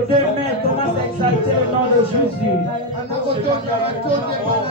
tes deux mains, commence à exalter le nom de Jésus.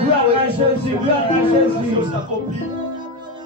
Gloire à Jésus, gloire à Jésus.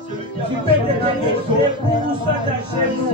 Tu peux te tenir debout ou soit à genoux.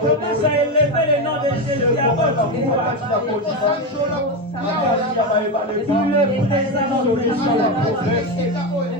Commence à élever le nom de Jésus à votre voix. Il est présent notre Dieu.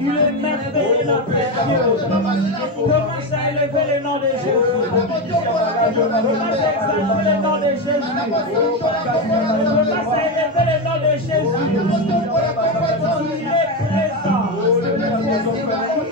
Il est merveilleux notre Dieu. Commence à élever le nom de Jésus. Commence à exalter le nom de Jésus. Commence à élever le nom de Jésus. Il est présent.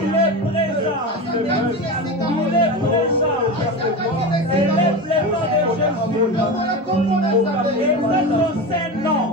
Il est présent. Il est présent. Élève le nom de Jésus. Exalte son Saint-Nom.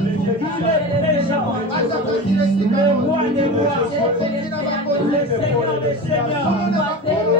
Il est présent. Le roi des rois. Le Seigneur des seigneurs.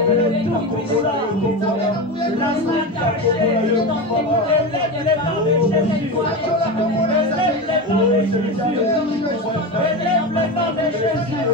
Le Tout-Puissant. La main cachée. Élève le nom de Jésus. Élève le nom de Jésus. Élève le nom de Jésus.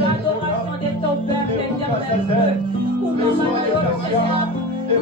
L'adoration de ton Père éternel. Pour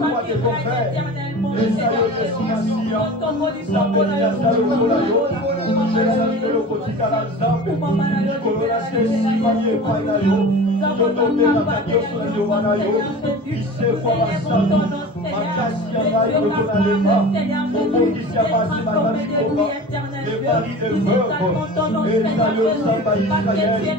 toi qui règne éternellement, Seigneur, ton condition pour la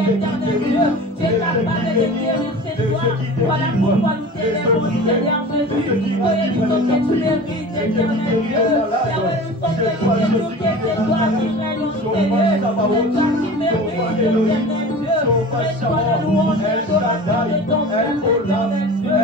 tu es capable de guérir cette toi. Voilà pourquoi nous t'élèvons, Seigneur Jésus. Soyez nous que tu mérites, éternel Dieu. Yahweh, nous sommes que c'est toi qui règne au Seigneur. C'est toi qui mérites, éternel Dieu. C'est toi la louange et l'adoration de ton Père, éternel Dieu.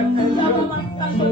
Au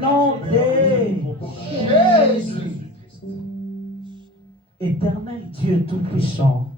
nom de Jésus. Éternel Dieu Tout-Puissant,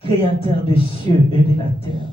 Créateur des cieux et de la terre,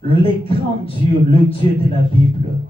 le grand Dieu, le Dieu de la Bible,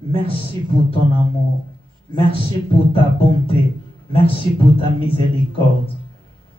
merci pour ton amour, merci pour ta bonté, merci pour ta miséricorde.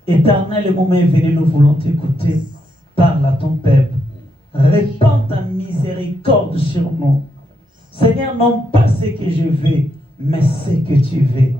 Éternel, le moment est venu, nous voulons t'écouter. Parle à ton peuple. Répands ta miséricorde sur nous. Seigneur, non pas ce que je veux, mais ce que tu veux.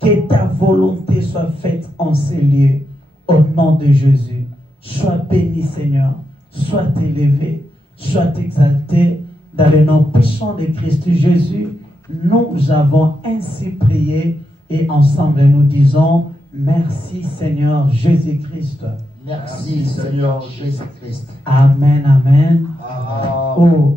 Que ta volonté soit faite en ces lieux. Au nom de Jésus. Sois béni, Seigneur. Sois élevé. Sois exalté. Dans le nom puissant de Christ Jésus, nous avons ainsi prié et ensemble nous disons merci, Seigneur Jésus-Christ. Merci Seigneur Jésus-Christ. Amen, amen. Amen. Oh,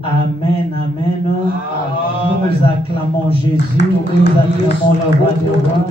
amen, amen. Nous acclamons Jésus, nous acclamons le roi des rois,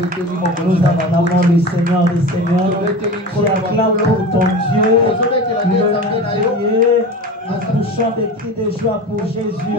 nous acclamons le Seigneur des seigneurs. Tu acclames pour ton Dieu, le merveilleux. Nous poussons des cris de joie pour Jésus.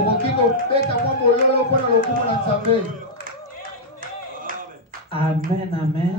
Amen, amen.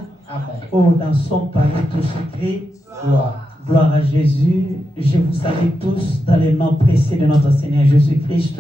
Oh, dans son palais, tous crient gloire. Gloire à Jésus. Je vous salue tous dans le nom précieux de notre Seigneur Jésus-Christ.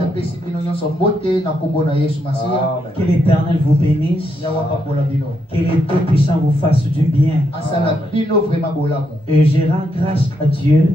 Que l'Éternel vous bénisse. Que le Tout-Puissant vous fasse du bien. Et je rends grâce à Dieu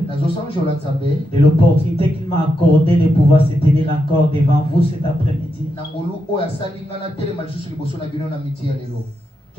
de l'opportunité qu'il m'a accordé de pouvoir se tenir encore devant vous cet après-midi.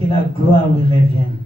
Que la gloire lui revienne.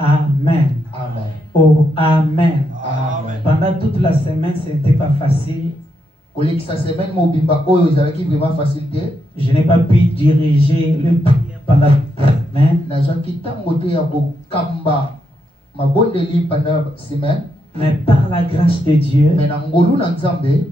Amen. Amen. Oh, amen. Amen. Pendant toute la semaine, ce n'était pas facile. Je n'ai pas pu diriger le prière pendant la semaine. Mais par la grâce de Dieu,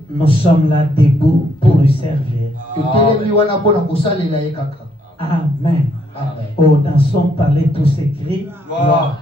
nous sommes là debout pour lui servir. Amen. Amen. Oh, dans son palais, tout s'écrit. Gloire.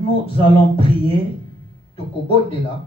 Nous allons prier. tokobondela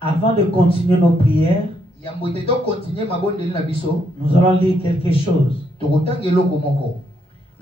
Avant de continuer nos prières, yambo ete tokontinue mabondeli na biso nous allons lire quelque chose. tokotanga eloko moko.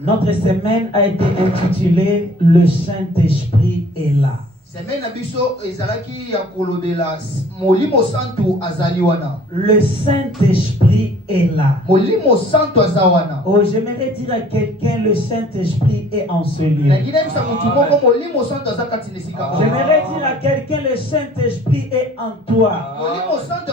Notre semaine a été intitulée Le Saint-Esprit est là. Semaine na biso ezalaki ya kolobela molimo santu azali wana. Le Saint-Esprit est là. Molimo santu azawana. Oh, j'aimerais dire à quelqu'un, le Saint-Esprit est en ce lieu. Na ngine bisa mutu moko molimo santu azakati nesika. J'aimerais dire à quelqu'un, le Saint-Esprit est en toi. Molimo santu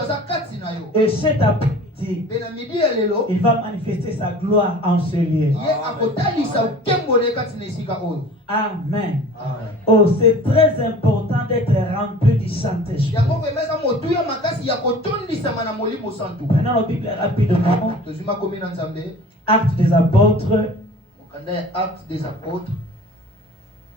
azakati na yo. Et cet après-midi, Bena midi ya lelo il va manifester sa gloire en ce lieu. ye akotalisa ukembole kati nesika oyo. Amen. Amen. Oh, c'est très important d'être rempli du Saint-Esprit. Yango pemeza motuya makasi ya kotondisama na molimo santu. Prenons la Bible rapidement. Tozima komi na Nzambe. Actes des Apôtres, Mokanda ya Actes des Apôtres.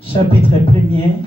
chapitre 1er,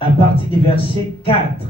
à partir du verset 4.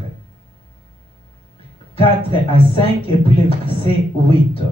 4 à 5 et puis le verset 8.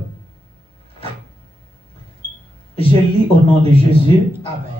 Je lis au nom de Jésus. Amen.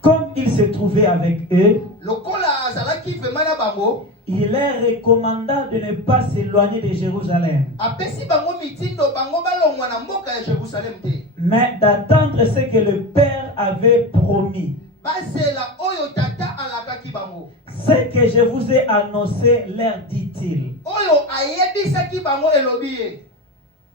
Comme il se trouvait avec eux, Lokola azalaki vraiment na bango, il leur recommanda de ne pas s'éloigner de Jérusalem, apesi bango mitindo bango balongwa na mboka ya Jérusalem te. mais d'attendre ce que le Père avait promis. Bazela oyo tata alakaki bango. Ce que je vous ai annoncé, leur dit-il. Oyo ayebisaki bango elobi ye.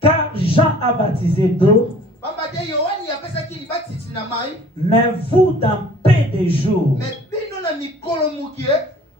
Car Jean a baptisé d'eau, Pamba te Yohani apesaki libatisi na mai, mais vous, dans peu de jours, me bino na mikolo mukie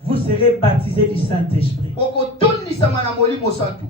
vous serez baptisés du Saint-Esprit. okotondisama na molimo santu.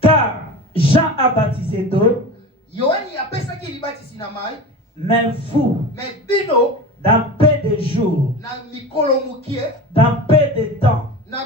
Car Jean a baptisé d'eau, Yohani apesaki libatisi na mai, mais vous, me bino dans peu de jours, na mikolo mukie, dans peu de temps, na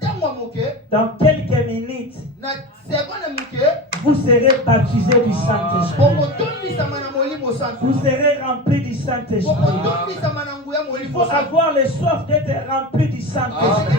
tango mukie, dans quelques minutes, na seconde mukie, vous serez baptisés du Saint-Esprit. okotondisama na molimo santu. Vous serez remplis du Saint-Esprit. okotondisama na nguya Il molimo faut santu. avoir le soif d'être rempli du Saint-Esprit.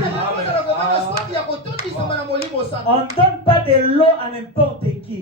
On ne donne pas de l'eau à n'importe qui.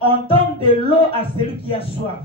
On donne de l'eau à celui qui a soif.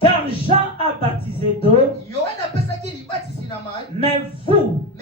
Car Jean a baptisé d'eau, mais vous,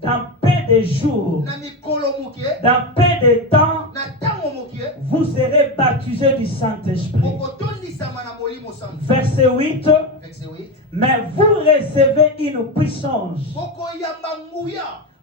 dans peu de jours, dans peu de temps, vous serez baptisés du Saint-Esprit. Verset 8. Mais vous recevez une puissance.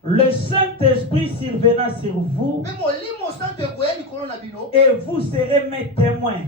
Le Saint-Esprit survenant sur vous, et vous serez mes témoins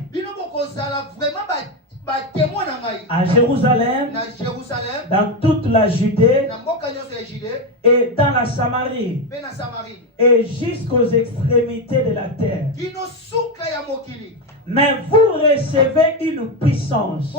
à Jérusalem, dans toute la Judée et dans la Samarie et jusqu'aux extrémités de la terre. Mais vous recevez une puissance.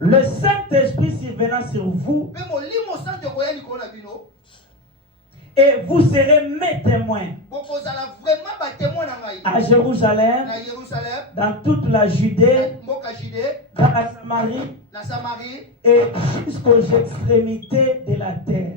Le Saint-Esprit survenant sur vous, et vous serez mes témoins à Jérusalem, dans toute la Judée, dans la Samarie et jusqu'aux extrémités de la terre.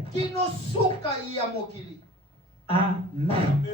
Amen.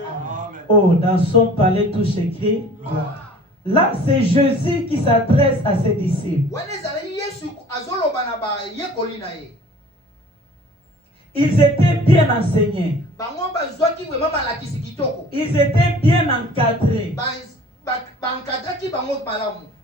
Oh, dans son palais tout s'écrit. Là, c'est Jésus qui s'adresse à ses disciples. Ils étaient bien enseignés. Ils étaient bien encadrés.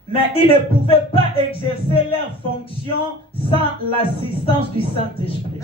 Mais ils ne pouvaient pas exercer leur fonction sans l'assistance du Saint-Esprit.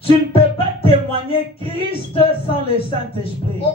Tu ne peux pas témoigner Christ sans le Saint-Esprit. On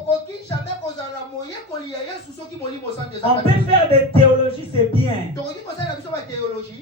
peut faire des théologies, c'est bien.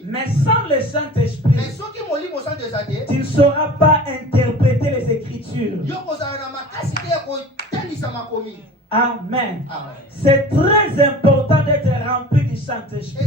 Mais sans le Saint-Esprit, tu ne sauras pas interpréter les Écritures. Amen. C'est très important d'être rempli du Saint-Esprit.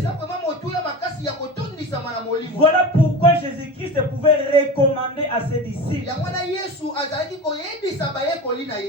Voilà pourquoi Jésus-Christ pouvait recommander à ses disciples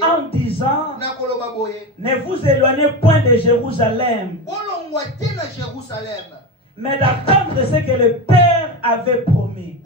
en disant: ne vous éloignez point de Jérusalem, mais d'attendre ce que le Père avait promis.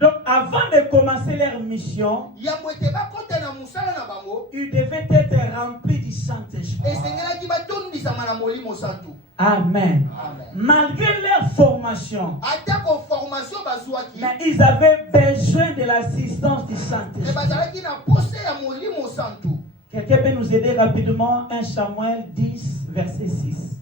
Donc avant de commencer leur mission, yambo ete bakota na musala na bango ils devaient être remplis du Saint-Esprit. esengelaki batondisama na molimo santu. Amen. Amen. Malgré leur formation, atako formation bazwaki mais ils avaient besoin de l'assistance du me Saint-Esprit. bazalaki na pose ya molimo santu. Quelqu'un peut nous aider rapidement? 1 Samuel 10, verset 6.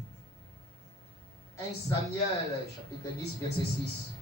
1 Samuel chapitre 10 verset 6.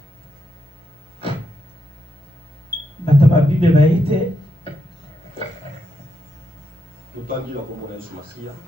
Bataba Bible va être.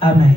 Amen.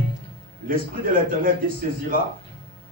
L'Esprit de l'Éternel te saisira.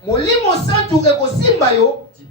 Molimo santu ekosimba yo. Tu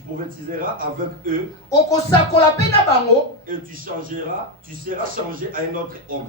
prophétiseras avec eux. Okosakola pe na bango. Et tu seras changé à un autre homme.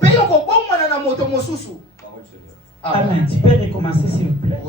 Pe yo kobomana na moto mosusu. Parole du Seigneur. Amen. Tu peux recommencer s'il vous plaît.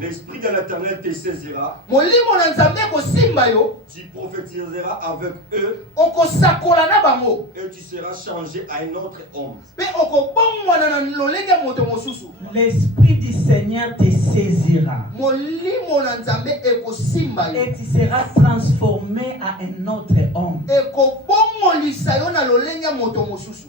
L'Esprit de l'Éternel te saisira. Molimo na nzambe ekosimba yo. Tu prophétiseras avec eux. Okosakola na bango. Et tu seras changé à un autre homme. Pe okobomana na lolenge moto mosusu. L'Esprit du Seigneur te saisira. Molimo na nzambe ekosimba yo. Et tu seras transformé à un autre homme. Ekobomolisa yo na lolenge moto mosusu.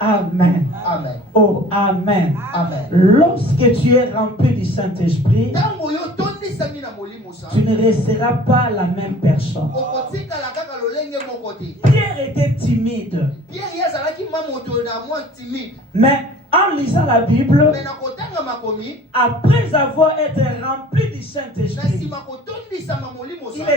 Amen. Amen. Oh, Amen. Amen. Lorsque tu es rempli du Saint-Esprit, Tango yo tondisami na molimo sa. tu ne resteras pas la même personne. Okotikala kaka lolenge moko te. Pierre était timide. Pierre yazalaki mamoto na moi timide. Mais en lisant la Bible, Mais na kotanga makomi, après avoir été rempli du na Saint-Esprit, sima kotondisama molimo il sa.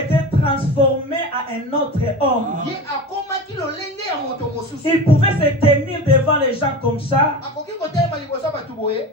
était transformé à un autre homme. Ye akomaki lolenge ya moto mosusu. Il pouvait se tenir devant les gens comme ça. Akoki kotelema liboso batu boye.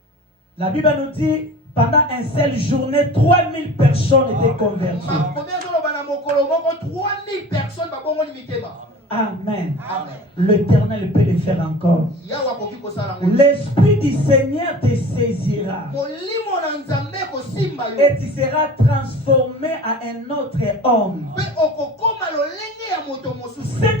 La Bible nous dit, pendant une seule journée, 3000 personnes étaient converties. Makomi azoloba na mokolo moko 3000 personnes babongoli mitema. Amen. Amen. L'Éternel peut le faire encore. Yawa akoki kosala ngo. L'Esprit du Seigneur te saisira. Molimo na nzambe kosimba yo. Et tu seras transformé à un autre homme. Pe okokoma lolenge ya moto mosusu. Cet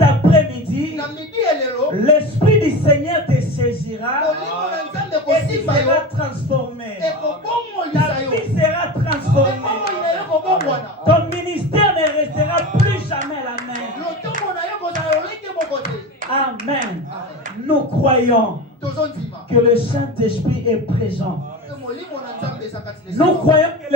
après-midi, Na midi elelo. l'Esprit du Seigneur te saisira. Molimo na nzambe Et tu kosimba yo. seras transformé. Ekobomolisa Ta yo. vie sera transformée. Ekobomolisa yo kobongwana. Ton ministère ne restera plus jamais la même. Lotombo na yo kozala lolenge moko te. Amen. Amen. Nous croyons Tozondima. que le Saint-Esprit est présent. Pe molimo na nzambe esakati na Nous croyons que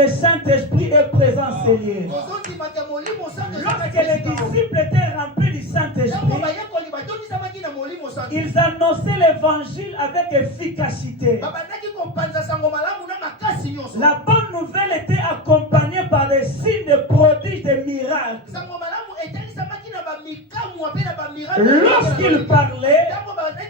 le Saint-Esprit est présent en ces lieux. Tozondima ke molimo santo Lorsque les disciples étaient remplis du Tango Saint-Esprit, bayekoli batondisamaki na molimo santo. ils annonçaient l'évangile avec efficacité. Babandaki kopanza sango malamu na makasi nyonso. La bonne nouvelle était accompagnée par des signes de prodiges, de miracles. Sango malamu etalisamaki na bamikamu ape na bamiracle. Lorsqu'ils parlaient, Tango bazalaki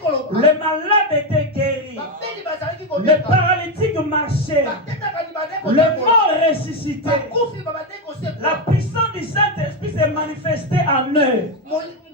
koloba. les malades étaient guéris, Bapeli bazalaki les kobika. paralytiques marchaient, Batetaka libadeko les tembo. morts ressuscitaient. Bakufi babadeko sepo. La puissance du Saint-Esprit s'est manifestée en eux.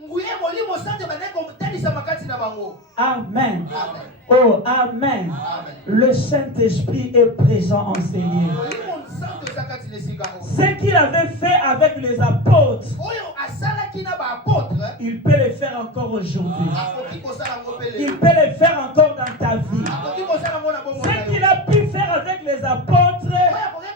Nguye molimo santo badeko talisama kati na bango. Amen. Amen. Oh, Amen. Amen. Le Saint-Esprit est présent en ces lieux. Molimo santo ezakati na esika oyo. Ce qu'il avait fait avec les apôtres, Oyo asalaki na baapôtre. il peut le faire encore aujourd'hui. Akoki kosala ngo pe Il lelo. peut le faire encore dans ta vie. Akoki kosala ngo na bongo na Ce yo. qu'il a pu faire avec les apôtres, Oyo akoki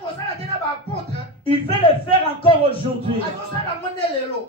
kosala te na baapôtre. il veut le faire encore aujourd'hui. Azosala ngo nde lelo.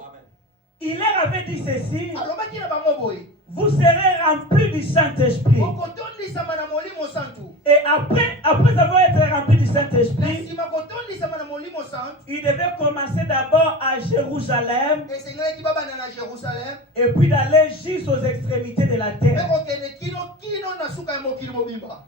Il leur avait dit ceci, Alobaki na bango boye. vous serez remplis du Saint-Esprit. Okotondisama na molimo santo. Et après avoir été remplis du Na Saint-Esprit, nsima kotondisama na molimo santo. il devait commencer d'abord à Jérusalem Esengelaki babanda na Jérusalem. et puis d'aller jusqu'aux extrémités de la Mpe terre. kokende kino na suka ya mokili mobimba.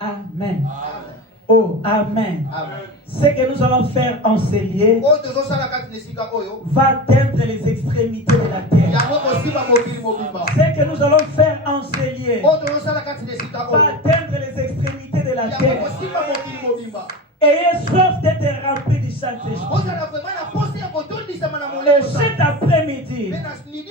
Amen. Amen. Oh, Amen. Amen. Ce que nous allons faire en ces lieux Oyo tozosala kati na esika oyo. va atteindre les extrémités de la terre. Yango kosimba mokili mobimba. Ce que nous allons faire en ces lieux Oyo tozosala kati na esika va oyo. atteindre les extrémités de la Yango terre. kosimba mokili mobimba. Ayez soif d'être remplis du Saint-Esprit. Ozala vraiment na poste ya kotondisama na Et molimo santo. cet après-midi, Mpe na midi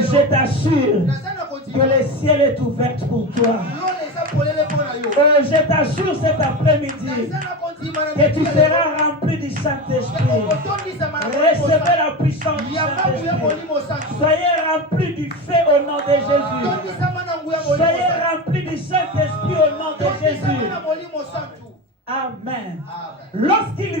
je elelo. t'assure Naza na que kontinua. le ciel est ouvert pour toi. Lolo eza polele mpo na yo. Et je t'assure cet après-midi Naza na kontinua na que tu midi elelo. seras rempli du Saint-Esprit. Okotondisama na molimo Recevez santo. la puissance du Yamba nguya Saint-Esprit. molimo santo. Soyez remplis du feu au nom de Jésus. Tondisama na nguya molimo Soyez santo. remplis du Saint-Esprit au nom de Jésus. Tondisama na molimo santo. Amen. Amen. Lorsqu'il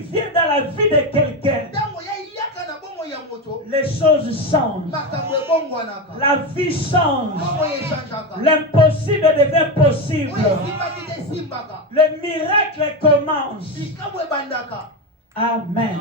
vient dans la vie de quelqu'un, Ntango ya yaka na bomoi ya moto. les choses changent. makambo ebongwanaka. La vie change. Bongo echangeaka. L'impossible devient possible. Oyo esimbaki te esimbaka. Le miracle commence. Likambo ebandaka. Amen.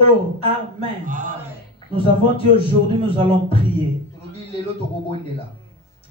Oh, Amen. Nous avons dit aujourd'hui, nous allons prier. Tolobi lelo tokobondela.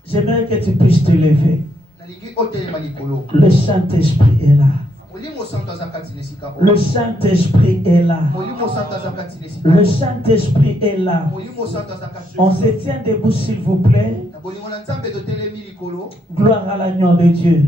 J'aimerais que tu puisses te lever. Nalingi otelema likolo. Le Saint-Esprit est là. Molimo santo aza kati na esika oyo. Le Saint-Esprit est là. Molimo santo aza kati na esika Le oyo. Saint-Esprit est là. Molimo santo aza kati na On esika se tient debout, s'il vous plaît. na bolingo na Nzambe totelemi likolo. Gloire à l'agneau de Dieu.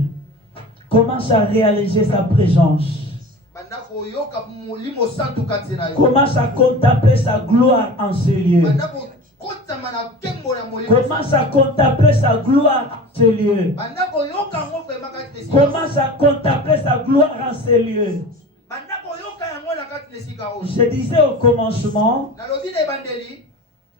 Commence à réaliser sa présence. Bandako yoka molimo santo kati na yo. Commence à contempler sa gloire en ce lieu. Bandako kotama na kembo na molimo. Commence à contempler sa gloire en ce lieu. Bandako yoka ngo pema kati na esika. Commence à contempler sa gloire en ce lieu. Bandako yoka yango na kati na esika oyo. Je disais au commencement, Nalobi na ebandeli.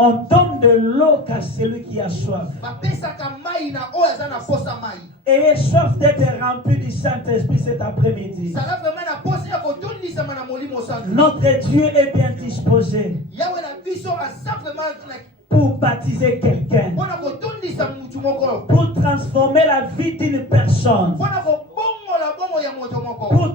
on donne de l'eau qu'à celui qui a soif. Bapesaka mai na oyo aza na posa mai. Ayez soif d'être rempli du Saint-Esprit cet après-midi. Sala vraiment na posa ya kotondisama na molimo santo. Notre Dieu est bien disposé Yawe na biso aza vraiment na pour baptiser quelqu'un, mpona kotondisa mutu moko. pour transformer la vie d'une personne, Mpona kobongola bongo ya moto moko. pour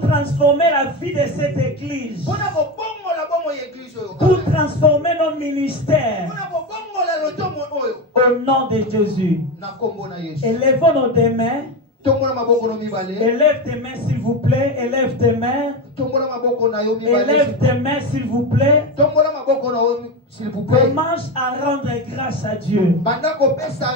transformer la vie de cette église, Mpona kobongola bongo ya eglise oyo. pour transformer nos ministères. Mpona kobongola lotomo oyo. Au nom de Jésus, Na kombo na Yesu. élevons nos deux mains. Tombola maboko no mibale. Élève tes mains, s'il vous plaît. Élève tes mains. Tombola maboko na yo mibale. Élève tes mains, s'il vous plaît. Tombola maboko na yo s'il vous plaît. Commence à rendre grâce à Dieu. Banda kopesa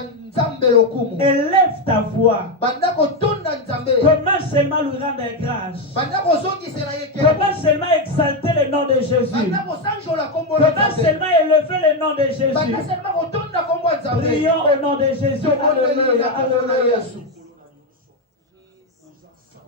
Nzambe lokumu. Élève ta voix. Banda kotonda Nzambe. Commence seulement lui rendre grâce. Banda kozongisela ye ke. Commence seulement exalter le nom de Jésus. Banda kosanjola kombo na Commence Nzambe. seulement élever le nom de Banda Jésus. seulement kotonda kombo ya Nzambe. Prions au nom de Jésus. Alléluia, alléluia.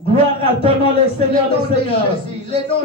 Gloire à ton nom, le Seigneur des Seigneurs.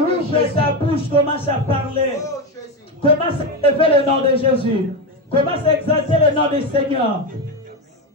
Ouvre ta bouche, commence à parler. Oh Jésus. Commence à élever le nom de Jésus. Commence à exalter le nom du Seigneur.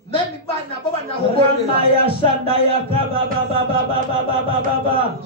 Même bana baba na kobolela. Ramaya Shandaya Kaba Baba Baba Baba Baba Baba.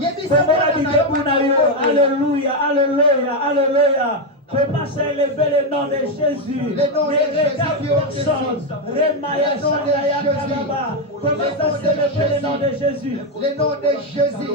Alléluia, alléluia, alléluia. Commence à élever le nom de Jésus. Le nom de Ne regarde Jésus. personne. Remaya Shandaya Kaba. Commence à célébrer le nom de Jésus. Le nom de Jésus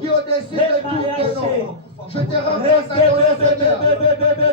qui est au-dessus de tout nom. Je te rends grâce à ton nom, Seigneur.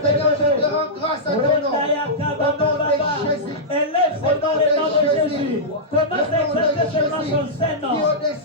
Seigneur, je te rends grâce à ton nom. Au nom de Jésus. Élève ce nom, le nom de Jésus. Commence à exalter seulement son Saint-Nom.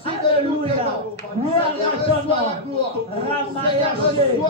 Alléluia. Gloire à ton nom. Ramayaché.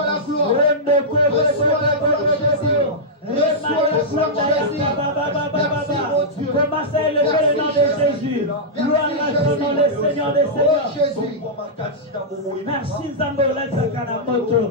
Commence à élever le nom de Jésus. Gloire à ton nom, le Seigneur des Seigneurs. Merci Nzambe Kanamoto.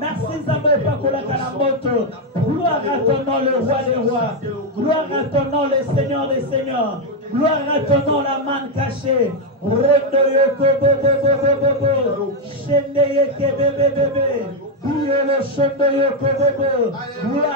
Merci Nzambe Pakola Kanamoto. Gloire à ton nom, le roi des rois. Gloire à ton nom, le Seigneur des seigneurs. Gloire à ton nom, la manne cachée. Gloire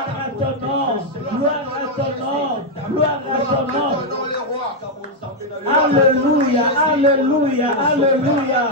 à ton nom, gloire à ton nom, gloire à ton nom. Alléluia, alléluia, alléluia.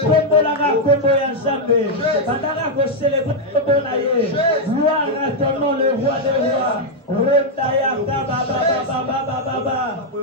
Kombolaka kombo ya Nzambe. Bandaka ko célébrer kombo na ye. Gloire à ton nom, le roi des rois. Retaya kaba baba baba baba baba.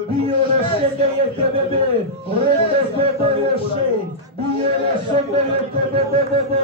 Biolo shende yeke bebe. Rete kobo yoshe. Biolo shende yeke bebe bebe.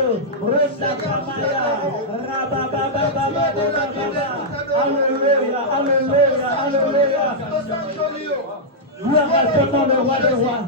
Reta kamaya. Raba baba baba baba baba. Alléluia, alléluia, alléluia. Gloire à ton nom, le roi des rois.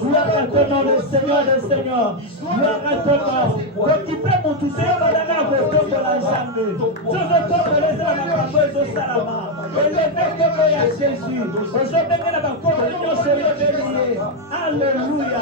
Gloire à ton nom, le Seigneur des seigneurs. Gloire à ton nom. Occupez mon tout seul, madame, au tombe de la jambe. Je veux tomber les hommes à la caboise au salama. Et le fait que vous à Jésus. Aujourd'hui, nous avons communion sur le bélier. Alléluia.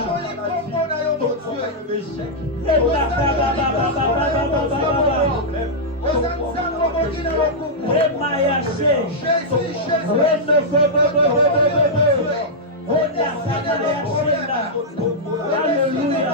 Alléluia.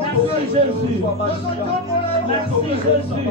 Merci Jésus. Merci Jésus.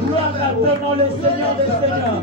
Gloire à ton nom, le Seigneur des seigneurs.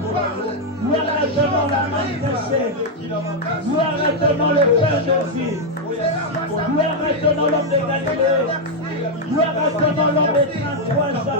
Gloire à ton nom, la main cachée. Gloire à ton nom, le Père de vie. Gloire à ton nom, l'homme de Galilée. Gloire à ton nom, l'homme de 33 ans.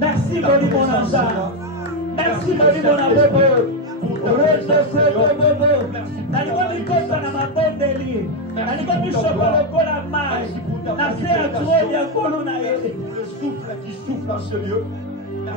Merci, mon ange. Merci, mon amour. Nalikuwa mikosa na mabondeli, nalikuwa mishopa lokola mai, na se ya tuoli ya kolo na yele. Le souffle qui souffle dans ce lieu.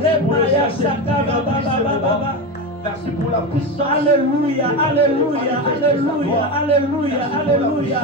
Remaya shaka baba. Merci pour la puissance. Alléluia, alléluia, alléluia, alléluia, alléluia.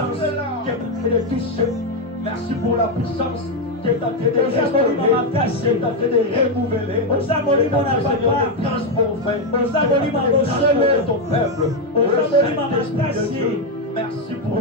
Qui est en train de toucher. Merci pour la puissance qui est en train de restaurer, qui est en train de renouveler. Seigneur, de transformer. Transformer ton peuple. Merci pour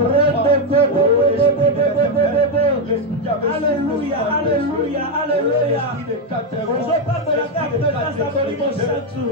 Alléluia, alléluia, alléluia.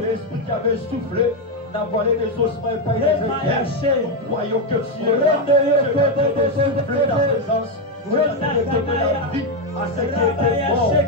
L'esprit qui avait soufflé dans la vallée des ossements et pas nous croyons que tu es là. Tu es soufflé ta présence. Tu as donné la vie à ce qui était mort. Tu as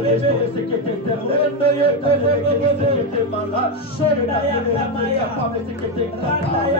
restauré ce qui était éternel. Tu as guéri ce qui était malade. Tu as donné capable ce qui était incapable.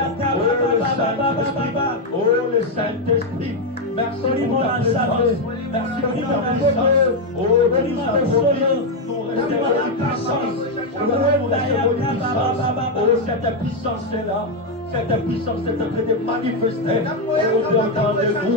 Oh le Saint-Esprit. Merci pour ta présence. Merci pour ta puissance. Oh, nous avons nous restons dans la puissance. Oh, cette puissance est là. Cette puissance est en train de manifester au-dedans de nous.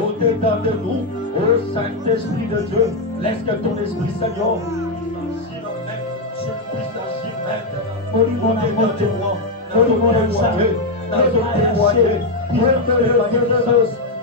Au-dedans de nous. Oh, Saint-Esprit de Dieu, laisse que ton Esprit, Seigneur, puisse agir maintenant. Au-dedans de moi. Dans ton témoigner. Dans ton témoigner.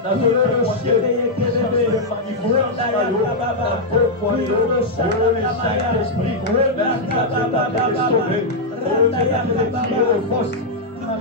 Dans notre témoigner,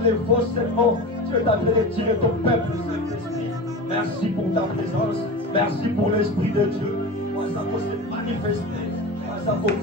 les fosses seulement, tu es en train de tirer ton peuple, Saint-Esprit. Merci pour ta présence, merci pour l'Esprit de Dieu. Moi, ça peut se manifester. Moi, ça peut se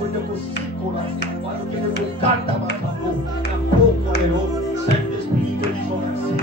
Saint-Esprit, nous te disons merci.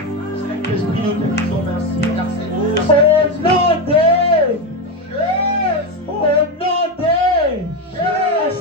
Saint-Esprit, nous te disons merci. Au nom de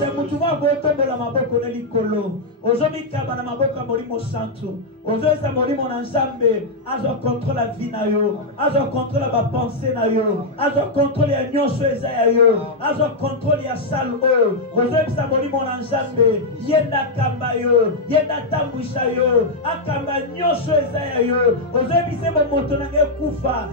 Yesu, mutu mwa botombola maboko na likolo. Ozomi kaba na maboko ozopesa molimo santu ozopesa molimo na nzambe azwa contrôle la vie na yo azwa contrôle ya bapense na yo azwa contrôle ya nyonso eza ya yo azwa contrôle ya sale oyo ozopesa molimo na nzambe ye nde akamba yo ye nde atambwisa yo akamba nyonso eza ya yo ozopesa bomoto na nga ekufa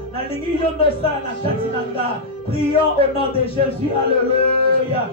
nalingi yo ndosala na kati na nga. Prions au nom de Jésus. Alléluia.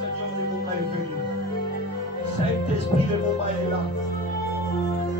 Seigneur, le moment est venu. Saint-Esprit, le moment est là.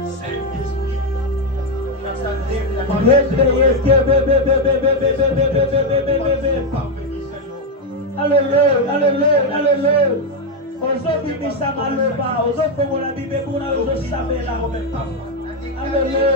Saint-Esprit, dans ta Alléluia, alléluia, alléluia. Ozobimisa maloba, ozofongola bibebuna, ozosabela. Alléluia.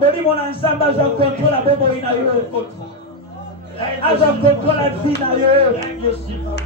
Molimo na nzambe azwa contrôle ya bomoi na yo azwa contrôle ya vie na yo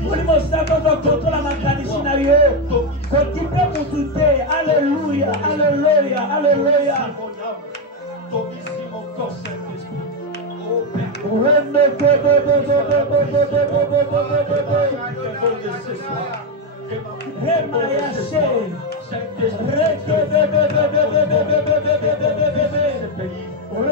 molimo nzambe azwa contrôle ya makanisi na yo kokipe mutu te. Alléluia, alléluia, alléluia.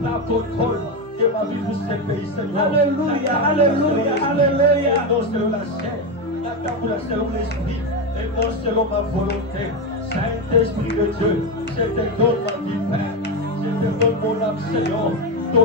La contrôle de ma vie pour ce pays, Seigneur. Alléluia, alléluia, alléluia. Non selon la chair, la table selon l'esprit, et non selon ma volonté. Saint-Esprit de Dieu, je te donne ma vie, Père. Je te donne mon âme, Seigneur.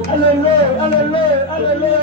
Alléluia, alléluia, alléluia,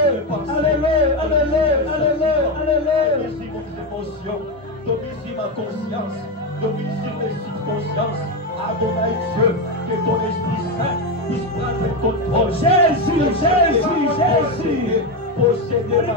alléluia, alléluia, alléluia, alléluia. Domine sur mes émotions, domine sur ma conscience, domine sur mes circonstances. Adonai Dieu, que ton Esprit Saint puisse prendre le contrôle. Jésus, Jésus, Jésus. Posséder ma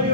vie.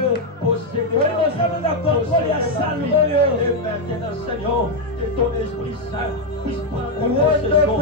Et maintenant, Seigneur, que ton Esprit Saint puisse prendre possession,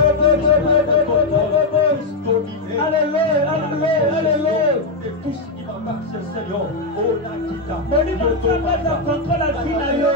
puisse dominer. Alléluia, alléluia, alléluia. Et tout ce qui m'appartient, Seigneur, oh Nakita. Molimo nzambe aza contrôle la vie na yo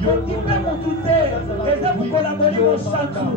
yokipe mutu te eza kokola molimo santu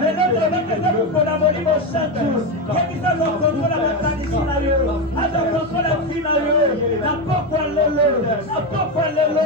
lelo tolobaki eza kokola molimo santu yebisa aza contrôle la makanisi na yo aza contrôle la vie na yo na pokwa lelo na pokwa lelo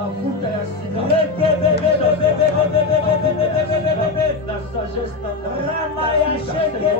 Mafuta ya sida, la sagesse rama ya sheke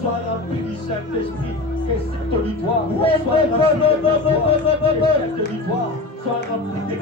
sois rempli du Saint-Esprit. Que cette auditoire soit rempli de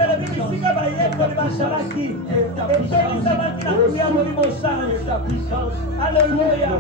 ta puissance. Alléluia.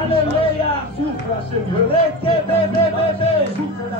Alléluia. Souffle à ce lieu.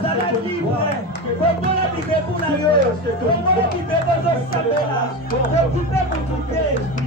Sala libre. Kongola bibebu na yo. Kongola bibebu zosabela. Okipe mutuke.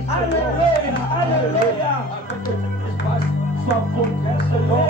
Alléluia. Alléluia. Afin que cet espace soit contraire, Seigneur.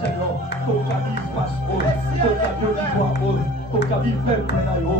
Seigneur, ton cabine passe haut. Ton cabine soit haut. Ton cabine fait plein à yo.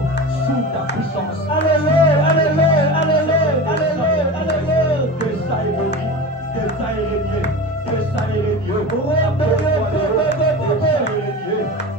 Sous ta puissance. Alléluia. Alléluia. Alléluia. Alléluia. Alléluia. Que ça est régné. Que ça est régné. Que ça est régné.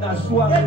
La soie la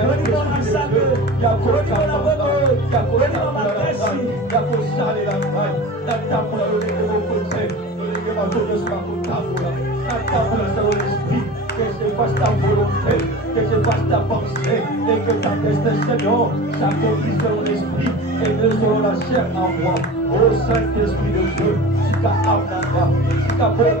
que je fasse ta volonté, que je fasse ta pensée, et que ta destinée, Seigneur, s'accomplisse selon l'esprit et non selon la chair en moi. Ô Saint-Esprit de Dieu, si ta âme n'a pas, si ta bonne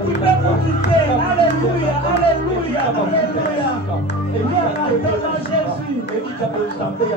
Alléluia, alléluia, alléluia. Gloire à ton nom, Jésus.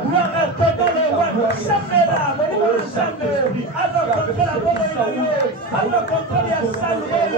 Gloire à ton nom, le roi. Samela, mon Samuel. Alors contre la bonne Dieu. Alors contre les salvés.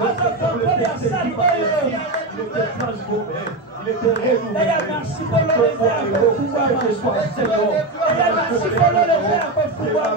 Alors contre les salvés. Il était transformé, il était renouvelé. Et merci pour le réserve pour pouvoir. Et merci pour le réserve pour pouvoir.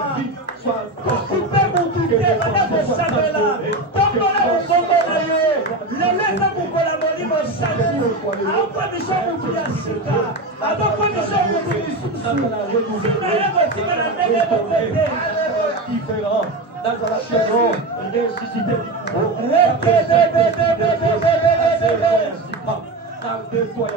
différent.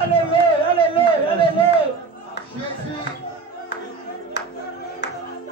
Alléluia, alléluia, alléluia.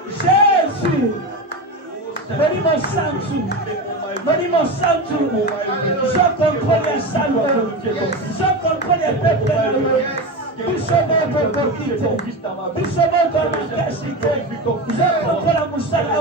Jésus. Venimos santo. Venimos santo. Je contrôle les salons. Je contrôle les peuples. Bishomo Bokite, Bishomo Bokashite, je contrôle la moussala,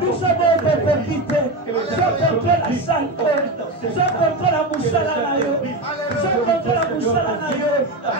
Bishomo Bokite, je contrôle la santé, je contrôle la moussala nayo, je contrôle la moussala nayo,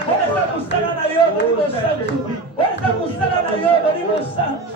Oesa moussala nayo, Venimo Santo, Oesa moussala nayo, Venimo Santo.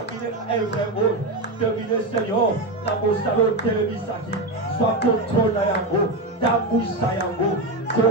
Terminé, Seigneur, la moussala télévisaki, soit contrôle la yango, ta moussa yango. Si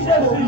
Jésus,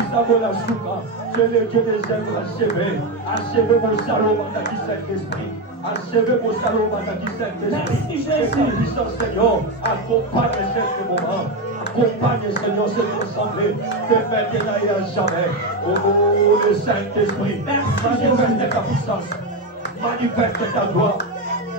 je le Dieu des œuvres achevez. Achevez mon salaud, Mataki Saint-Esprit. Achevez mon salaud, Mataki Saint-Esprit. Merci Jésus. Puissant Seigneur, accompagne ce moment. Accompagne Seigneur cette assemblée. De maintenant et à jamais. Oh, le Saint-Esprit. Manifeste ta puissance. Manifeste ta gloire.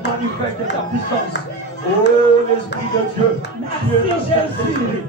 Manifeste ta puissance. Oh, l'Esprit de Dieu. Merci Jésus.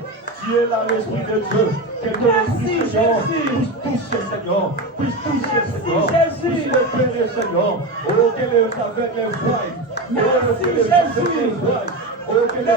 Tu es là, l'Esprit de Dieu. Que ton Esprit, Seigneur, puisse toucher, Seigneur. Puisse toucher, Seigneur. Puisse libérer, Seigneur. Oh, que les aveugles voient. Oh, que les aveugles voient. Oh, que les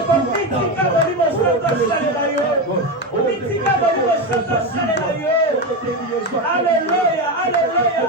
Alléluia, alléluia.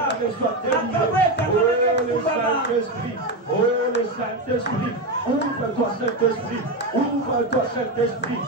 Oh, le Saint-Esprit. Ouvre-toi, Saint-Esprit. Ouvre-toi, Saint-Esprit.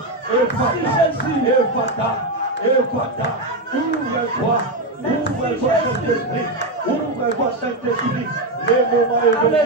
Éfata. Ouvre-toi. Ouvre-toi, Saint-Esprit. Ouvre-toi, Saint-Esprit. Les moments est venu.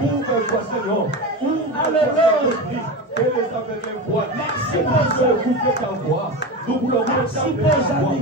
Ouvre-toi, Seigneur. Ouvre-toi, Saint-Esprit. Que les aveugles voient. Merci pour ça. Écoutez ta voix. Nous voulons voir ta voix.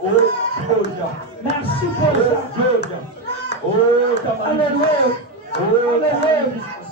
Oh, Gloria. Merci pour ça. Gloria. Oh, ta magnificence. Oh, ta magnificence.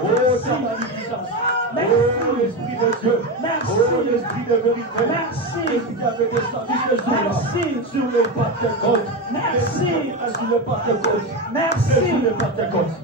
Oh, ta magnificence. Merci. Oh, l'Esprit de Dieu. Merci. Oh, l'Esprit de vérité. Merci. L'Esprit qui avait descendu ce jour-là. Merci. Sur le Pentecôte. Merci. Sur le Pentecôte. Merci. Sur le Pentecôte.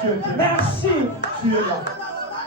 Tu es là. Merci. Tu es là.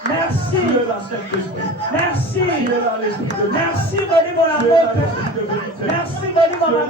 Merci. Tu es là, Saint-Esprit. Merci. Tu es là, l'Esprit de Dieu. Merci, Moni mon amour. Merci, Moni mon amour.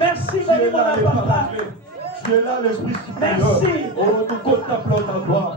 Merci, Moni mon papa. Tu es là, l'Esprit supérieur. Merci. Oh, nous contemplons ta gloire.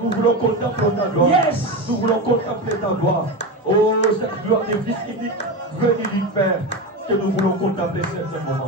Nous voulons contempler ta gloire. Yes. Nous voulons contempler ta gloire. Oh, cette gloire des fils uniques venus du Père que nous voulons contempler certainement.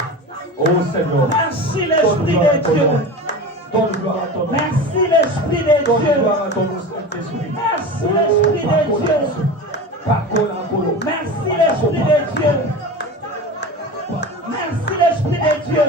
Oh Seigneur. Merci l'Esprit de Dieu. Donne gloire à ton nom. Merci l'Esprit de Dieu. Donne gloire à ton nom, Saint-Esprit. Merci l'Esprit de Dieu. Merci l'Esprit de Dieu. Merci l'Esprit de Dieu.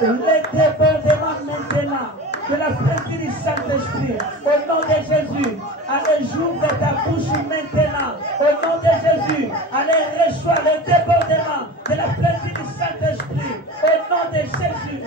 Les débordements maintenant de la plénitude du Saint-Esprit, au nom de Jésus, allez j'ouvre ta bouche maintenant, au nom de Jésus, allez reçois le débordement de la plénitude du Saint-Esprit, au nom de Jésus.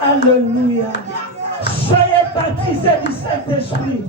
Alléluia. Soyez baptisés du Saint-Esprit.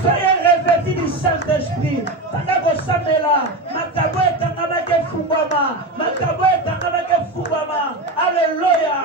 Soyez revêtus du Saint-Esprit. Pendant que vous êtes là, Makabo est en amake Fubama. Makabo est en amake Fubama. Alléluia.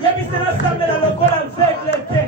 Yabisena sambe la lokola aveugle te.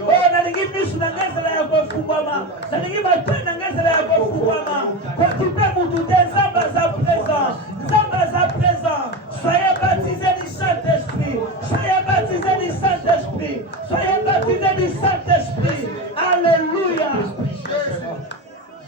Oh, nalingi misu na ngezela ya kofubama. Nalingi matoi na ngezela ya kofubama. Kwa tupe mutude zamba za présent. Zamba za présent. Soyez baptisés du Saint-Esprit. Soyez baptisés du Saint-Esprit. Soyez baptisés du Saint-Esprit. Alléluia.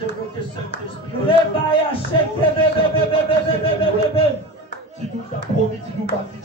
Je veux que Saint-Esprit. Le baya sheke bébé. Tu nous as promis, tu nous baptises.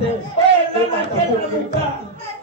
manifester.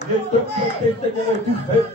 Et ton côté, Seigneur, est tout fait.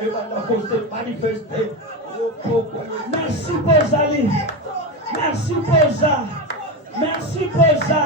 Et maintenant, se manifester. Merci pour Zali. Merci pour ça. Merci pour ça.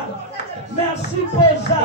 Merci pour ça.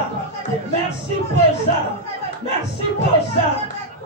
Merci pour ça. Merci pour ça.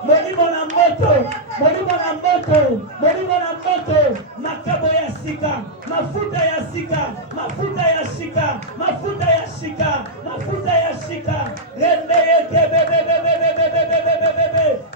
Moni mon moto, moni mon moto, moni mon moto, makabo ya sika, mafuta ya sika, mafuta ya sika, mafuta ya sika, mafuta ya sika, rende yeke bebe,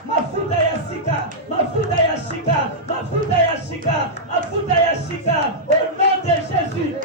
mafuta ya sika, mafuta ya sika, mafuta ya sika, mafuta ya sika, au nom de Jésus.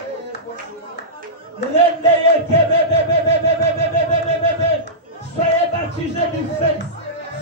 Rende yeke bebe, soyez baptisés du feu.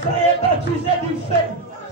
Soyez baptisés du feu.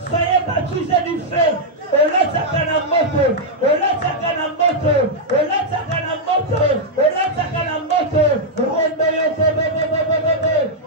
Soyez baptisés du feu. Olataka moto. Olataka moto. Olataka moto. Olataka moto. Rondo yote bebe.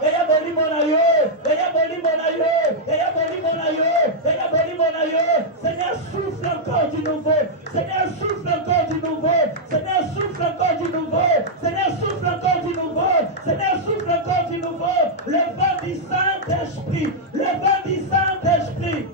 Eya boli mona yo. Eya boli mona yo. Eya boli mona yo. Eya boli mona yo. Seigneur, souffle encore du nouveau. Seigneur, souffle encore du nouveau. Seigneur, souffle encore du nouveau. Seigneur, souffle encore du nouveau. Seigneur, souffle encore du nouveau. Le vent du Saint-Esprit. Le vent du Saint-Esprit.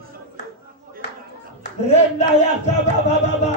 Renda ya kababa.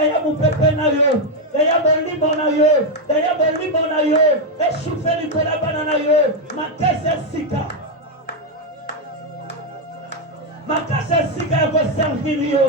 Eya mupepe na yo. Eya bolimo na yo. Eya bolimo na yo. Esouffle du kolabana na yo. Makase sika. Makase sika ya servir yo.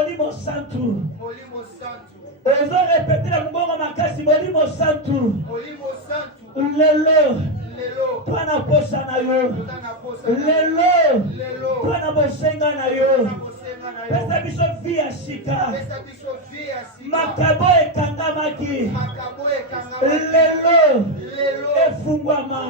Molimo Santu. Ozo répéter la mbongo makasi Molimo Santu. Lelo. Pana posa na yo. Lelo. Pana bosenga na yo. Pesa biso via shika. Makabo ekangamaki. Lelo. Efungwama.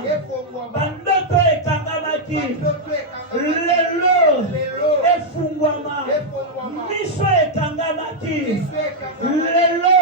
Bandoto ekangamaki. Lelo. Efungwama. Miso ekangamaki. Lelo.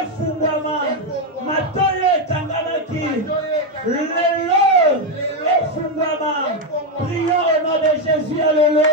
Efungwama. Matoyo ekangamaki. Lelo. Efungwama. Prions au nom de Jésus. Alléluia.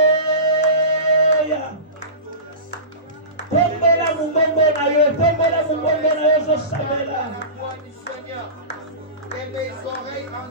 Tombola mumbongo na yo. Tombola mumbongo na yo. Zosamela.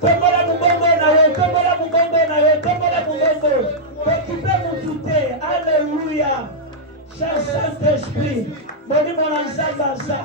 Tombola mumbongo na yo. Tombola mumbongo na yo. Tombola mumbongo. Occupez mon douté. Alléluia. Cher Saint-Esprit. Boni mon anzabaza.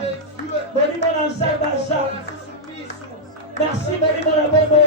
Boni mon anzabaza. Merci, boni mon abobo.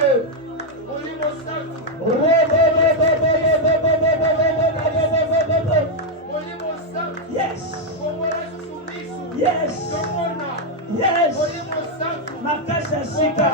Yes. Yes. Yes. Makasha sika.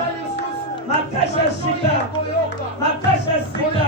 Makasha sika. Makasha sika.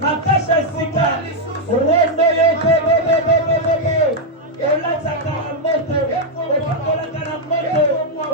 Makasha sika. Rondo yoko bebe. Olataka moto. Opakola kana moto.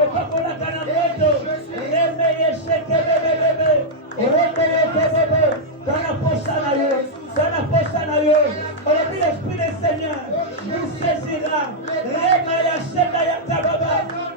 Opakola kana moto. Reme yesheke bebe. Rondo yoko bebe. Kana posa na yo. Kana posa na yo. Aujourd'hui l'Esprit du Seigneur nous saisira. Rema yashenda ya kababa.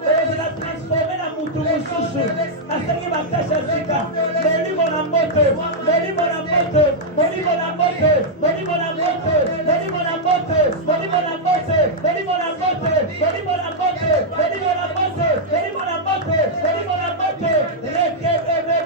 Et la transformer na mutu mususu. Asengi makasha sika. Molimo na moto. Molimo na moto. Molimo na moto. Molimo na moto. Molimo na moto. Molimo na moto. Molimo na moto. Molimo na moto. Molimo na moto. Molimo na moto. Molimo na moto. Reke bebe.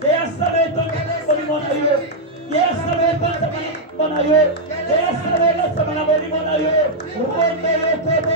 Et ça va être molimo na yo. Yes, I will put the money on you. Yes, I will let the money on you. Rende yo bebe.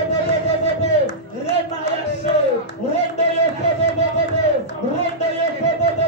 Rema yashe. Rende yo bebe. Rende yo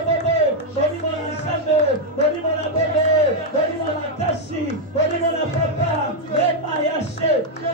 bebe. Boni mona sande. Boni mona bebe. Boni mona kashi. Boni mona papa. Rema yashe.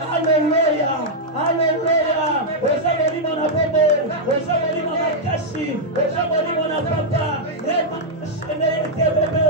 Hallelujah. Hallelujah. Osa boni mona bebe. Osa boni mona kashi. Osa boni mona papa. Rema yashe bebe.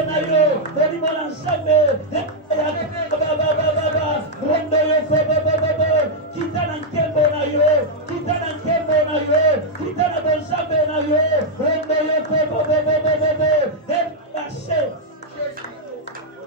Na yo, boni mona nsambe, rondo yo bebe, kita na nkembo na yo, kita na nkembo na yo, kita na bonsambe na yo, rondo yo bebe,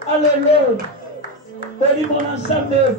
Alléluia. Boli mon ensemble.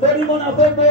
Boli mon abobo.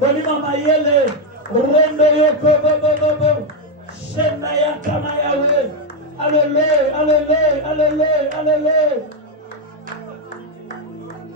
Boli mon mayele. Rondo yoko bobo. Shemaya kamayawe. Alléluia. Alléluia. Alléluia. Alléluia.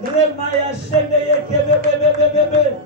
Remaya shemeye kebebebebebe.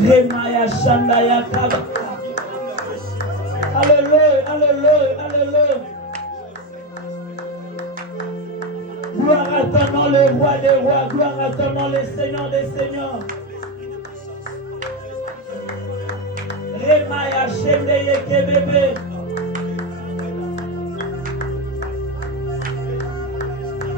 Remaya Shandaya Kaba. Alléluia, alléluia, alléluia. Gloire à ton nom, le roi des rois. Gloire à ton nom, le Seigneur des seigneurs. Remaya Shandaya Kebebe.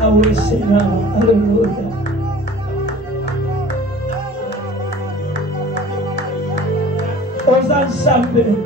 Yahweh Seigneur, alléluia. Aux ensembles.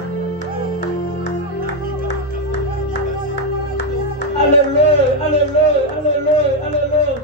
Alléluia, alléluia, alléluia, alléluia.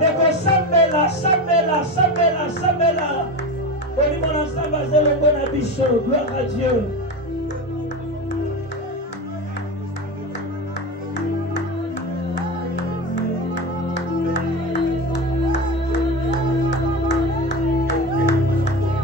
Deko sambela, sambela, sambela, sambela. Oli mon ensemble, c'est le bon abisso. Gloire à Dieu.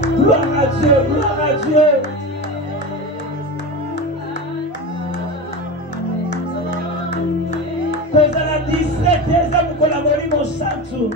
Gloire à Dieu, gloire à Dieu. Koza la 17 eza mukolabori mo santu.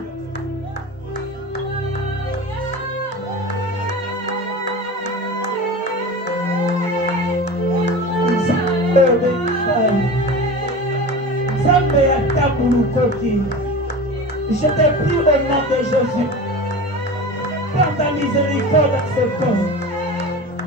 Nzambe ya tabulukoki. Je te prie au nom de Jésus. Par ta miséricorde à ce corps.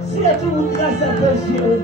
Si tu voudras à tes yeux,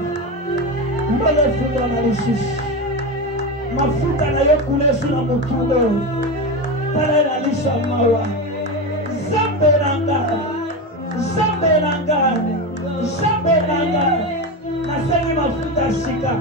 me le fous dans la lushish. Mafuta na yo kule sur la mutugo. Tala na lisha mawa. Zambe nanga. Zambe nanga. Zambe nanga. Nasengi mafuta shika.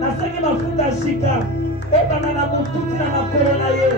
Nasengi mafuta shika. Eba na mututi na makoro na ye.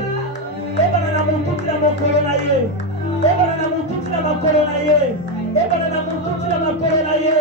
Eba na mututi na makoro na ye. Eba na mututi na makoro na ye. Eba na mututi na makoro na ye.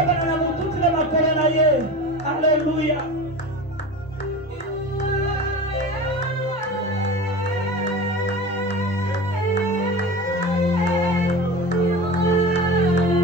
Eba na mututi na makoro na ye. Alléluia.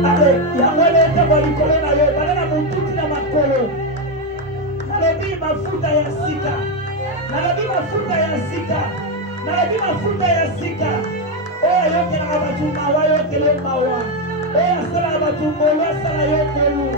Allez, yawele tabo likolo na yo. Bana na mututi na makoro. Nalobi mafuta ya sika. Nalobi mafuta ya sika. Nalobi mafuta ya sika. Oya yoke na abatu mawa yoke le mawa. Oya sala abatu molo sala yongolu.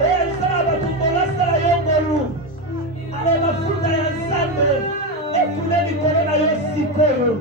Oya sala abatu molo sala yongolu. Ale mafuta ya nzambe ekule likolo na yo sikoyo.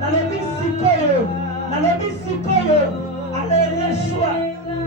Nalobi sikoyo. Nalobi sikoyo. Ale reshwa.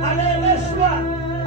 Ale reshwa.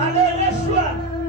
Ale reshwa.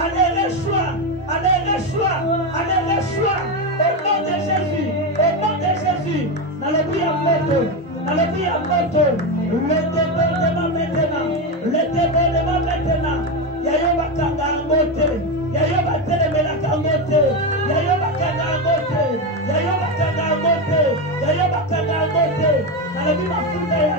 Ale reshwa. Ale reshwa. Ale reshwa. Au nom de Jésus. Au nom de Jésus. Nalobi ya moto. Nalobi ya moto. Le débordement maintenant. Le débordement maintenant. Yayo bakanga angote. Yayo batelemela kangote. Yayo bakanga angote. Yayo bakanga angote. Yayo bakanga angote. Nalobi mafuta ya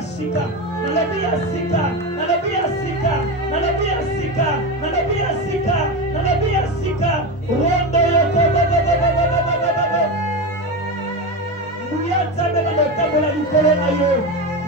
shika. Nalobi ya sika. Nalobi ya sika. Nalobi ya sika. Nalobi ya sika. Nalobi ya sika. Rondo yoko bobo. Nzambe banotambola likolo na yo.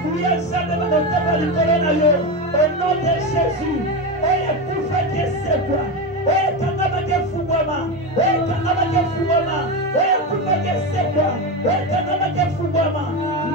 Nguya Nzambe banotambola likolo na yo. Au nom de Jésus. Oye kufaki esekwa. Oye kangama kefungwama. Oye kangama kefungwama. Oye kufaki esekwa. Oye kangama kefungwama.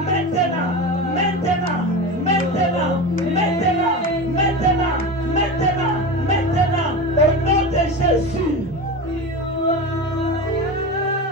Maintenant. Maintenant. Maintenant. Maintenant. Maintenant. Maintenant. Maintenant. Au nom de Jésus.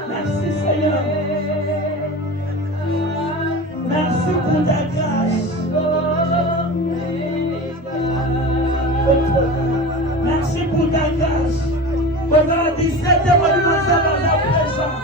Merci Seigneur. Merci pour ta grâce. Kozala 17 molimo nzambe aza présent.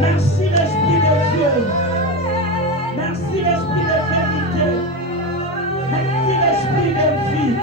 Merci l'Esprit de Dieu. Merci l'Esprit de vérité. Merci l'Esprit de vie.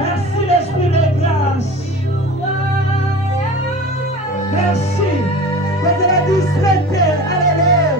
Merci l'Esprit de grâce. Merci. Kozala 17. Alléluia.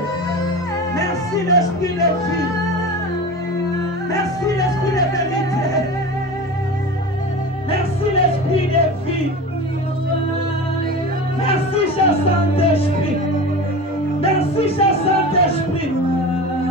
Merci l'Esprit de vie. Merci l'Esprit de vérité. Merci l'Esprit de vie. Merci, cher Saint-Esprit. Merci, cher Saint-Esprit.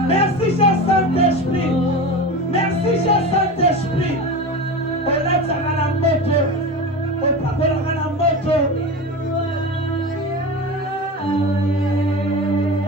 Merci, cher Saint-Esprit. Merci, cher Saint-Esprit. Olataka na moto. Opakolaka na moto.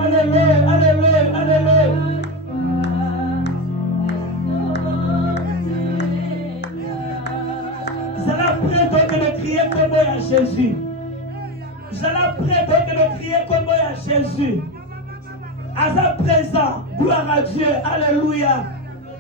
Alléluia, alléluia, alléluia. Zala prêt donc de crier comme à Jésus. Zala prêt donc de crier comme à Jésus. À sa présent, gloire à Dieu, alléluia.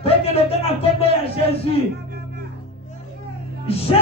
Donc de crier comme à Jésus. Jésus.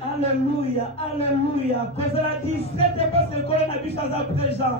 Alléluia, alléluia. Cause la 17 parce que quand on a vu ça à présent.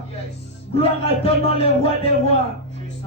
Gloire à ton nom, le roi des rois.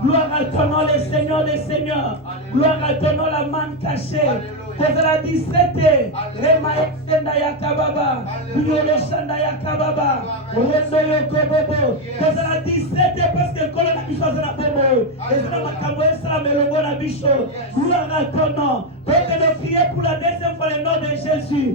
Gloire à ton nom, le Seigneur des seigneurs. Gloire à ton nom, la manne cachée. Cause la 17 Rema Senda Yakababa. Bunyole Sanda Yakababa. Rendo Yokobobo. Cause la 17 parce que quand on a vu ça à Bobo. Et c'est ma camoë, c'est la melongo la bicho. Gloire à ton nom. Donc de prier pour la deuxième fois le nom de Jésus.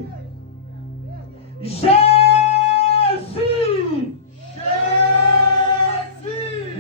Jésus.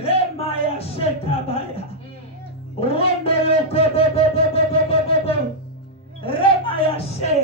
Remaya Shekabaya. Rondo Yokobobobobobobobo. Remaya She.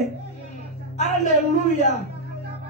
Alléluia.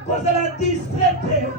Cause la 17.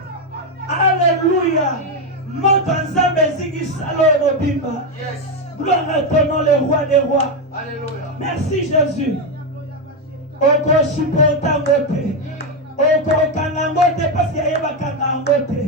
Alléluia. Moto nzambe zingi salo robimba. Gloire à ton nom, le roi des rois. Merci Jésus. Oko shipota ngote. Oko kangangote parce qu'il y a pas kangangote.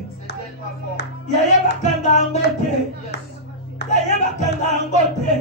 Il y a pas kangangote. Il y a pas kangangote.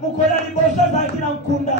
Mukola liboso zaki na nkunda.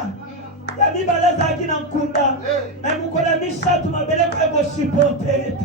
Ya mibala zaki na nkunda. Na mukola mishatu mabele kwa go supporte.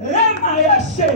Rema yashe.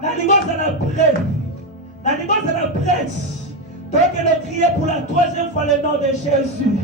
Na liboso na prêtre. Na liboso na prêtre. Donc nous crions pour la troisième fois le nom de Jésus.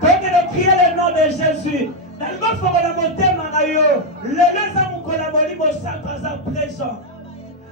Donc nous crions le nom de Jésus. Nous avons la montée manayo. Le lesa mukolamoli mo santo à présent.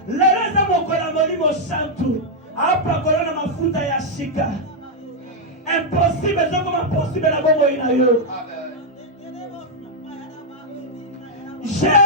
Le lesa mukolamoli mo santo. Apa kolona mafuta ya shika. Impossible, c'est comme impossible la bombo inayo. Jésus.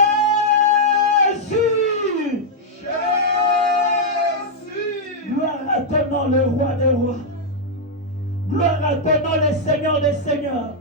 Gloire à ton nom, le roi des rois. Gloire à ton nom, le Seigneur des seigneurs.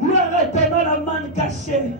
Gloire à ton nom, la manne cachée.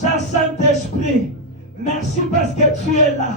Cher Saint-Esprit, merci parce que tu es là.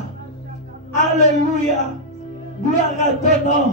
Alléluia. Gloire à ton nom.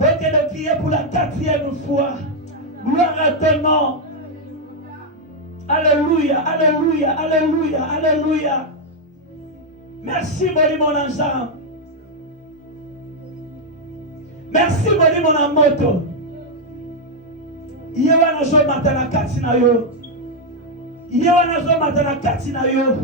Donc nous prions pour la 4e fois. Gloire à ton nom. Alléluia, alléluia, alléluia, alléluia. Merci, mon ensemble. Merci, mon amoto. Yewana zo matana katina yo. Yewana zo matana katina yo.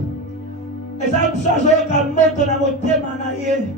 Eza msazo ka moto na motema na ye.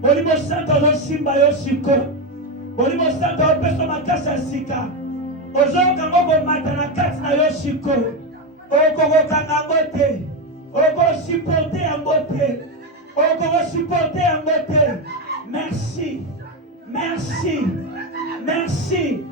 Bolimo santo zo simba yo siko. Bolimo santo opeso makasa sika. Ozo ka ngoko matana katina yo siko. Oko kanga ngote. Oko supporter angote. Oko supporter angote. Merci. Merci. Merci.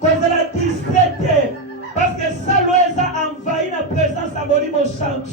Cause de la distraite. Parce que ça nous a envahi la présence à Bolimo Santo.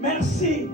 Merci.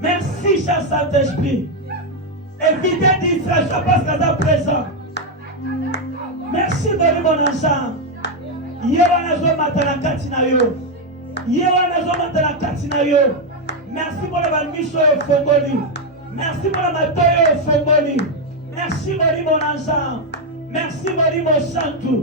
Merci, cher Saint-Esprit. Évitez distraction parce que ça présent. Merci, mon ensemble. Yewana zo matana katina yo. Yewana zo matana katina yo. Merci pour la mission au Fongoli. Merci pour la matoyo au Fongoli. Merci mon ensemble. Merci mon santo.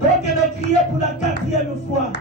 Donc nous crions pour la 4e fois.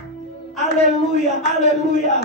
Alléluia, alléluia.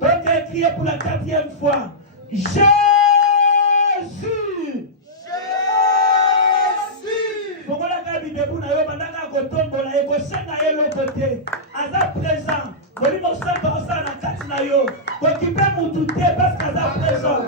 Donc nous crions pour la 4e fois. Jésus. okosenga ye lokote aza présent molimo santo osala na kati na yo kokipe mutu te parce que aza présent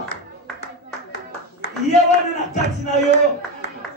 ye wana na kati na yo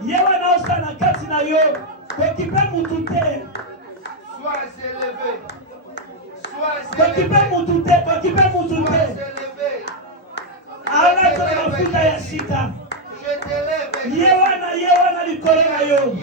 ye wana osala na kati na yo kokipe mutu te Sois élevé. kokipe mutu te kokipe mutu te aolatona mafuta ya sika ye wana likolo na yo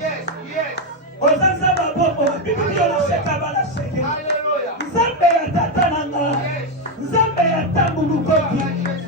oza nzambe abombo bibi yo naseka balaseke nzambe ya tata na nga nzambe ya ntango lukoki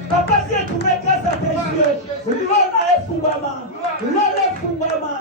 papa si etume grâce à tes yeux lona efungwama lona efungwama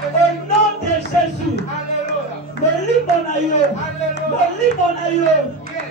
au nom de Jésus molimo na yo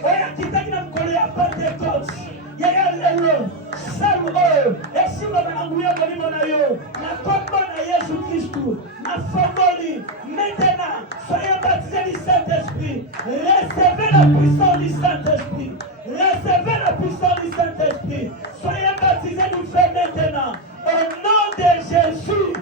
oyo akitaki na mokolo ya Pentecôte yaya lelo salmo oyo esimama na nguya molimo na yo na kombo na Yesu Kristu na fongoli maintenant soyez baptisés du Saint-Esprit recevez la puissance du Saint-Esprit recevez la puissance du Saint-Esprit soyez baptisés nous faisons maintenant au nom de Jésus.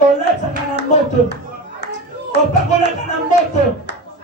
Oletaka na moto opakolaka na moto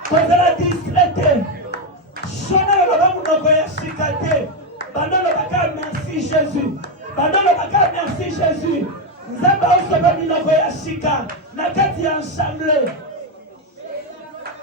kozala distraite sona loba monoko ya sika te bandolobaka merci Jésus bandolobaka merci Jésus nzambe osoba minoko ya sika na kati ya ensemble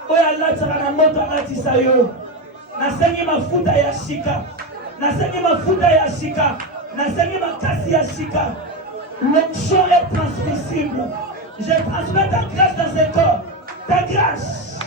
oyo alataka na moto alatisa yo nasengi mafuta ya sika nasengi mafuta ya sika nasengi makasi ya sika. L'onction est transmissible. Je transmets ta grâce dans ce corps. Ta grâce.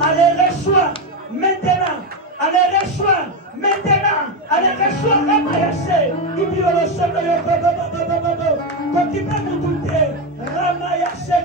Allez, reçois maintenant. Allez, reçois maintenant. Allez, reçois Ramayashe. Il dit au sol de Yokobobobobobobo. Quand il peut nous douter. Ramayashe.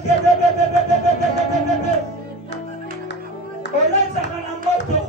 Oletaka na moto.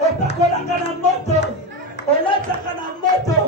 Opakolaka na moto. Oletaka na moto.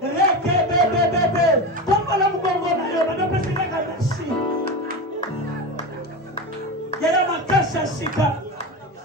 Rekebebebebe. Kombola mugongo na yo banopesika merci. Yaya makasha sika.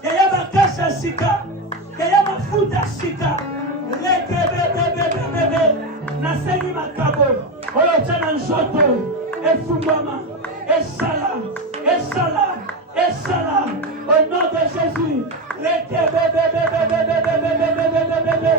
Yaya makasha sika. Yaya mafuta sika. Rekebebebebebe. Nasengi makabo. Oyo tana njoto. Efungwama. Esala. Au nom de Jésus. Rekebebebebebebebebebebebe.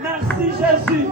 Merci Jésus.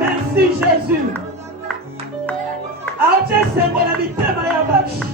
Merci Jésus. Aoche sembo na mitema ya bachi.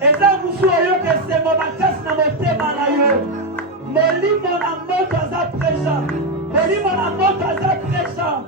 Eza musu oyo ke sembo makasi na motema na yo. Molimo na moto aza présent.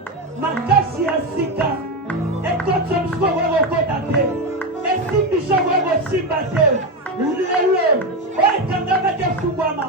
Makasi ya sika. Ekoto msuko wego kota te. Esimbisho wego simba te. Lelo. Oekangama ke fugwama.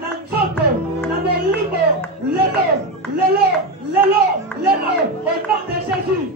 Na nzoto, na molimo, lelo, au nom de Jésus.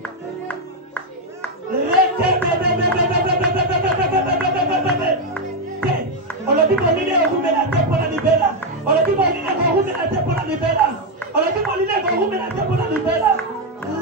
On l'a dit mon ligne est roumé la tête pour la libéra. On l'a dit mon ligne est roumé la tête pour la libéra. On l'a dit mon ligne est roumé la tête pour la libéra.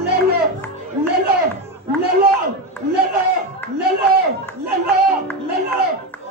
Lelo.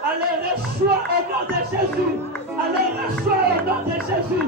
Allez, reçois au nom de Jésus. Allez, reçois au nom de Jésus.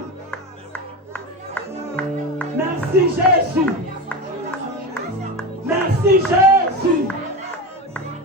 Merci Jésus.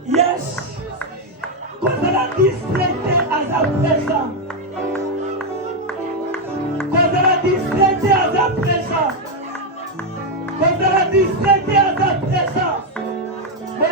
Yes. Quand elle a distraité à sa présent.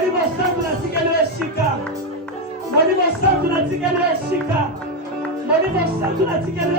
Molimo santo na tigelo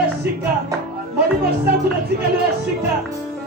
eshika. Molimo santo na tigelo eshika.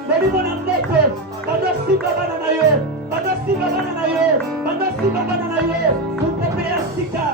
Molimo na moto. Bando simba bana na yo. Upepe ya sika.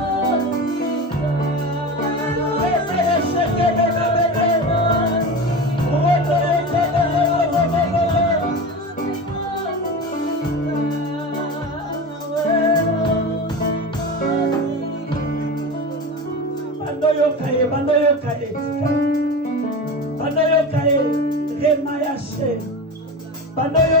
Bandoyo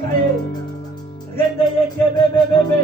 kaye. Rendeye kebe bébé.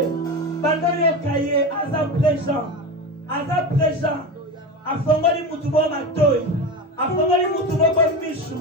Bandoyo kaye, aza présent. Afongoli mutubo matoi. Afongoli mutubo mishu.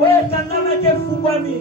Oye kangama ke fungwami.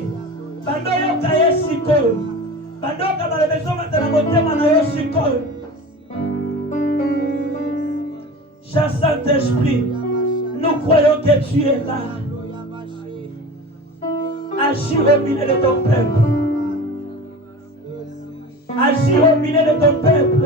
Bandoyo kaye sikoyo. Bandoyo kabale beso matana motema na yo sikoyo. Saint-Esprit, nous croyons que tu es là. Agis au milieu de ton peuple. Agis au milieu de ton peuple.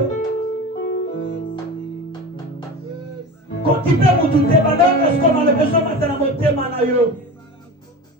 Continue à vous douter, parce qu'on a le besoin de monter manayo.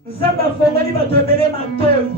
Zamba fongoli va te bele matoi.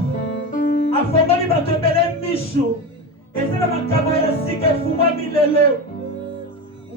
A fongoli va te bele mishu. Et c'est la makabo ya sike fumwa milelo.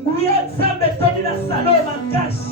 Nguya zambe toni na salo makasi.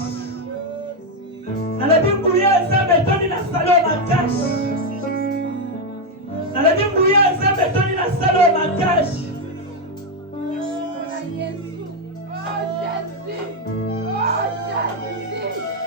Nalabi nguya zambe toni na salo makasi. Nalabi nguya zambe toni na salo makasi.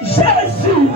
Jésus,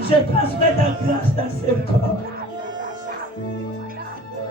je transmets ta grâce dans ce corps.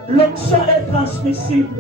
L'onction est transmissible.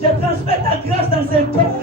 Je transmets ta grâce dans ce corps.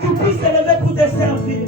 Tu puisses élever pour te servir.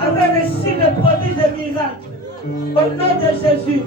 Avec les signes, les prodiges et miracles. Au nom de Jésus,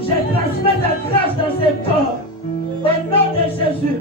je transmets ta grâce dans ce corps. Au nom de Jésus,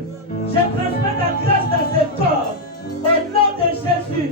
je transmets ta grâce dans ce corps. Au nom de Jésus,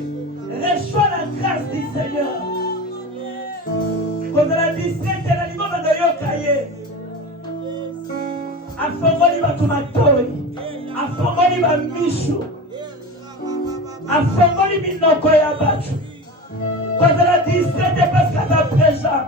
reçois la grâce du Seigneur. Quand la distraite et la limite de Yokaye, afongoli batumatoi, afongoli bamishu, afongoli minoko ya batu. Quand la distraite parce qu'à ta présence,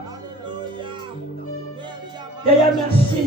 Yaya merci.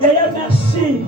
Yaya merci.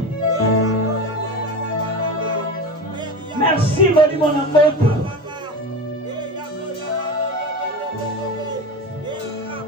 Merci, mon amour.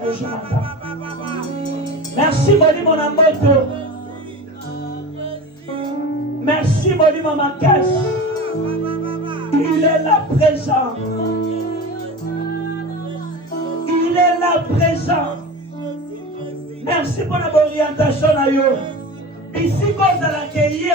Je m'entends. Merci, mon amour. Merci, mon Makash. Il est là présent. Il est là présent. Merci pour l'orientation. Ici, quand on a accueilli,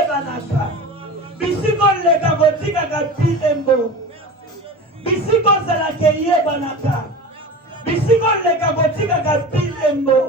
Bisiko lega kotika kapilembo. Bisiko zala keye banaka. Bisiko lega kotika kapilembo.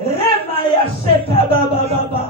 Rema ya sheka baba.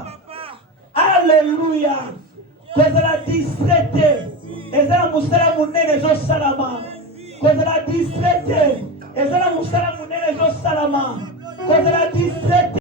Alléluia. Kozala distraite. Ezala musala munene zo salama. Kozala distraite. Ezala musala munene zo salama. Kozala distraite.